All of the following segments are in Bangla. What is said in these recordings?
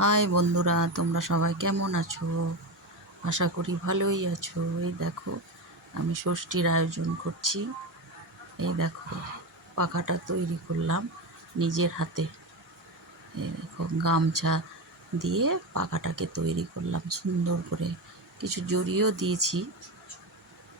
হাই বন্ধুরা, তোমরা সবাই কেমন আছো? আশা করি ভালোই আছো। এই দেখো, আমি ষষ্ঠীর আয়োজন করছি। এই দেখো, পাখাটা তৈরি করলাম নিজের হাতে। এই দেখো, গামছা দিয়ে পাখাটাকে তৈরি করলাম সুন্দর করে, কিছু জড়িয়েও দিয়েছি।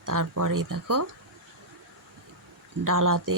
তারপরে দেখো, ডালাতে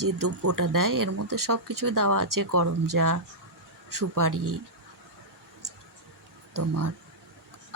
যে দুব্বোটা দেয় এর মধ্যে সব কিছুই দেওয়া আছে, করমজা, সুপারি, তোমার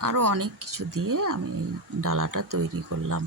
আরও অনেক কিছু দিয়ে আমি এই ডালাটা তৈরি করলাম।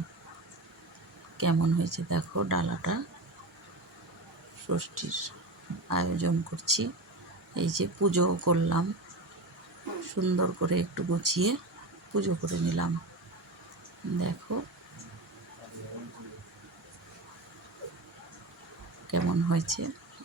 কেমন হয়েছে দেখো ডালাটা। ষষ্ঠীর আয়োজন করছি, এই যে পুজোও করলাম, সুন্দর করে একটু গুছিয়ে পুজো করে নিলাম। দেখো কেমন হয়েছে।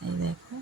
এই দেখো,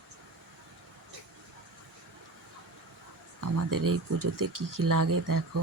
আমাদের এই পুজোতে কি কি লাগে দেখো।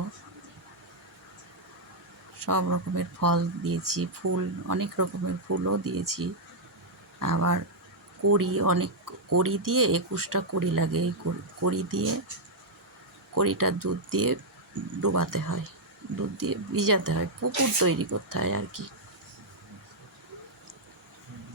সব রকমের ফল দিয়েছি, ফুল অনেক রকমের ফুলও দিয়েছি। আবার কড়ি দিয়ে 21টা কড়ি লাগে। এই কড়ি দিয়ে, কড়িটা দুধ দিয়ে ডোবাতে হয়, দুধ দিয়ে ভিজাতে হয়, পুকুর তৈরি করতে হয় আর কি।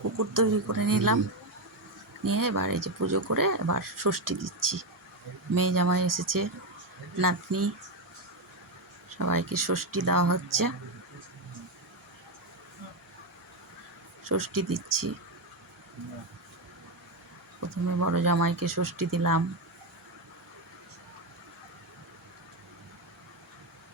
পুকুর তৈরি করে নিলাম, নিয়ে এবার এই যে পুজো করে এবার ষষ্ঠী দিচ্ছি। মেয়ে জামাই এসেছে, নাতনি, সবাইকে ষষ্ঠী দেওয়া হচ্ছে। ষষ্ঠী দিচ্ছি, প্রথমে বড় জামাইকে ষষ্ঠী দিলাম।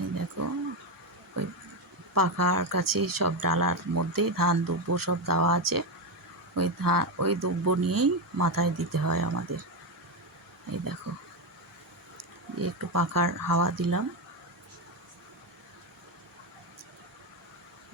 এই দেখো, ওই পাখার কাছেই সব ডালার মধ্যেই ধান দুব্বো সব দেওয়া আছে। ওই দুব্বো নিয়েই মাথায় দিতে হয় আমাদের। এই দেখো, একটু পাখার হাওয়া দিলাম,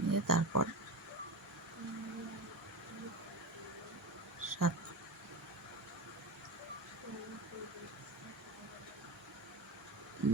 দিয়ে তারপর সাত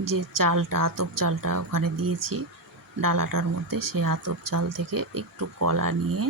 যে চালটা, আতপ চালটা ওখানে দিয়েছি ডালাটার মধ্যে, সেই আতপ চাল থেকে একটু কলা নিয়ে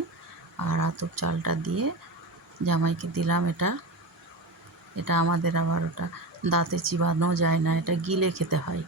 আর আতপ চালটা দিয়ে জামাইকে দিলাম। এটা আমাদের আবার ওটা দাঁতে চিবানো যায় না, এটা গিলে খেতে হয়।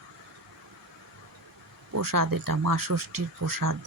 প্রসাদ, এটা মা ষষ্ঠীর প্রসাদ।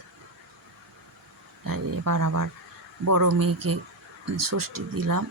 এবার আবার বড় মেয়েকে ষষ্ঠী দিলাম।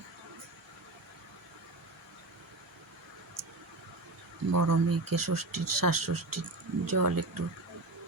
বড় মেয়েকে ষষ্ঠীর শ্বাসষষ্ঠীর জল একটু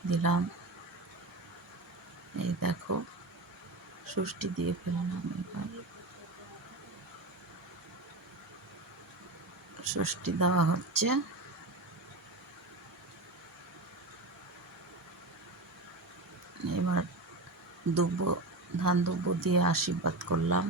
দিলাম। এই দেখো, ষষ্ঠী দিয়ে ফেললাম। এবার ষষ্ঠী দেওয়া হচ্ছে। এবার ধান দুব্বো দিয়ে আশীর্বাদ করলাম।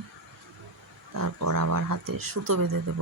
তারপর আবার হাতে সুতো বেঁধে দেব।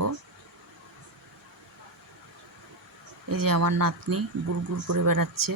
এই যে আমার নাতনি গুড় করে বেড়াচ্ছে,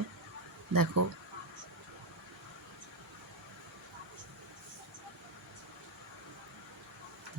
দেখো।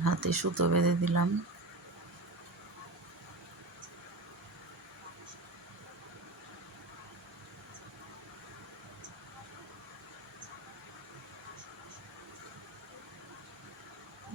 হাতে সুতো বেঁধে দিলাম।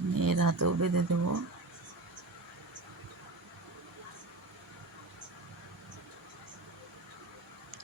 মেয়ের হাতেও বেঁধে দেব।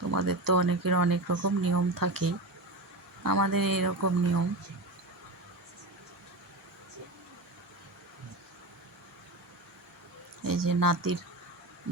তোমাদের তো অনেকের অনেক রকম নিয়ম থাকে, আমাদের এরকম নিয়ম। এই যে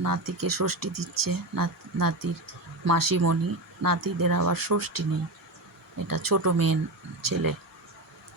নাতিকে ষষ্ঠী দিচ্ছে, নাতির মাসিমণি। নাতিদের আবার ষষ্ঠী নেই, এটা ছোট মেয়ের ছেলে,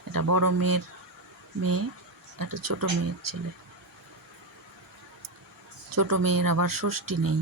এটা বড় মেয়ের মেয়ে, এটা ছোট মেয়ের ছেলে। ছোট মেয়ের আবার ষষ্ঠী নেই।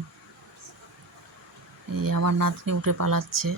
এই আমার নাতনি উঠে পালাচ্ছে।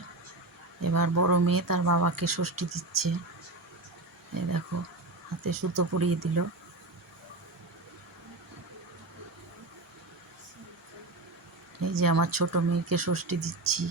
এবার বড় মেয়ে তার বাবাকে ষষ্ঠী দিচ্ছে। এই দেখো, হাতে সুতো পরিয়ে দিল। এই যে আমার ছোট মেয়েকে ষষ্ঠী দিচ্ছি।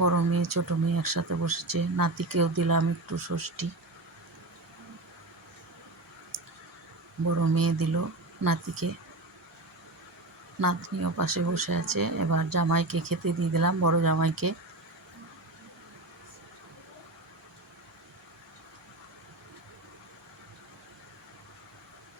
বড় মেয়ে ছোট মেয়ে একসাথে বসেছে, নাতিকেও দিলাম একটু ষষ্ঠী। বড় মেয়ে দিল নাতিকে, নাতনিও পাশে বসে আছে। এবার জামাইকে খেতে দিয়ে দিলাম, বড় জামাইকে।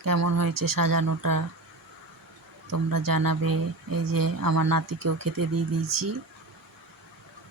কেমন হয়েছে সাজানোটা, তোমরা জানাবে। এই যে আমার নাতিকেও খেতে দিয়ে দিয়েছি।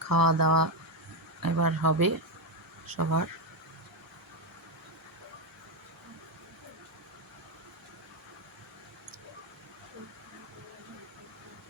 খাওয়া দাওয়া এবার হবে সবার।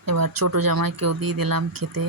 এবার ছোট জামাইকেও দিয়ে দিলাম খেতে।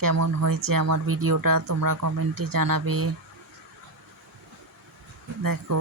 কেমন হয়েছে আমার ভিডিওটা তোমরা কমেন্টে জানাবে। দেখো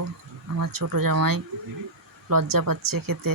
আমার ছোট জামাই লজ্জা পাচ্ছে খেতে।